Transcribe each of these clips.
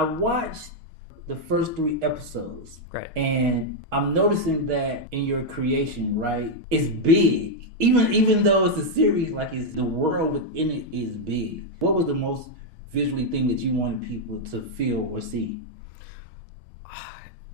I watched the first 3 episodes. Right. And I'm noticing that in your creation, right, it's big. Even though it's a series, like it's the world within it is big. What was the most visually thing that you wanted people to feel or see?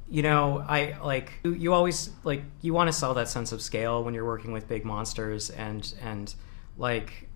You know, I like you always like you want to sell that sense of scale when you're working with big monsters, and like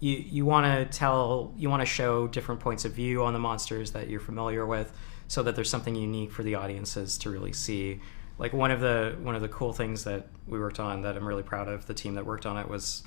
you want to show different points of view on the monsters that you're familiar with, so that there's something unique for the audiences to really see. Like one of the cool things that we worked on that I'm really proud of, the team that worked on it, was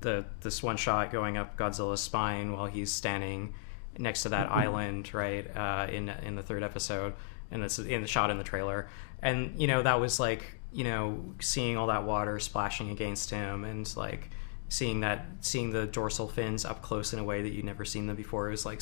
this one shot going up Godzilla's spine while he's standing next to that island, right, in the 3rd episode. And it's in the shot in the trailer. And, you know, that was like, you know, seeing all that water splashing against him, and like seeing the dorsal fins up close in a way that you'd never seen them before. It was like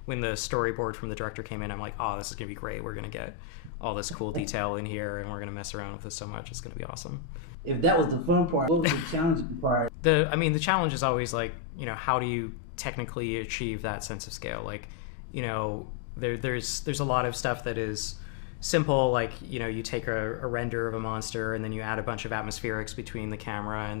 when the storyboard from the director came in, I'm like, oh, this is going to be great. We're going to get all this cool detail in here, and we're going to mess around with this so much. It's going to be awesome. If that was the fun part, what was the challenging part? The challenge is always like, you know, how do you technically achieve that sense of scale? Like, you know, there's a lot of stuff that is simple, like, you know, you take a render of a monster and then you add a bunch of atmospherics between the camera and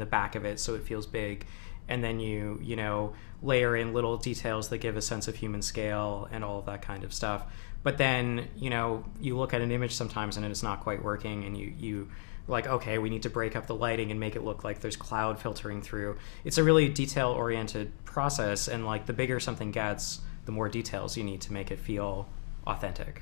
the back of it so it feels big, and then you know, layer in little details that give a sense of human scale and all of that kind of stuff. But then, you know, you look at an image sometimes and it's not quite working, and you like, okay, we need to break up the lighting and make it look like there's cloud filtering through. It's a really detail oriented process, and like the bigger something gets, the more details you need to make it feel authentic.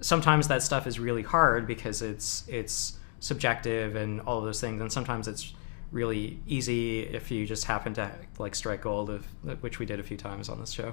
Sometimes that stuff is really hard because it's subjective and all of those things, and sometimes it's really easy if you just happen to like strike gold, which we did a few times on this show.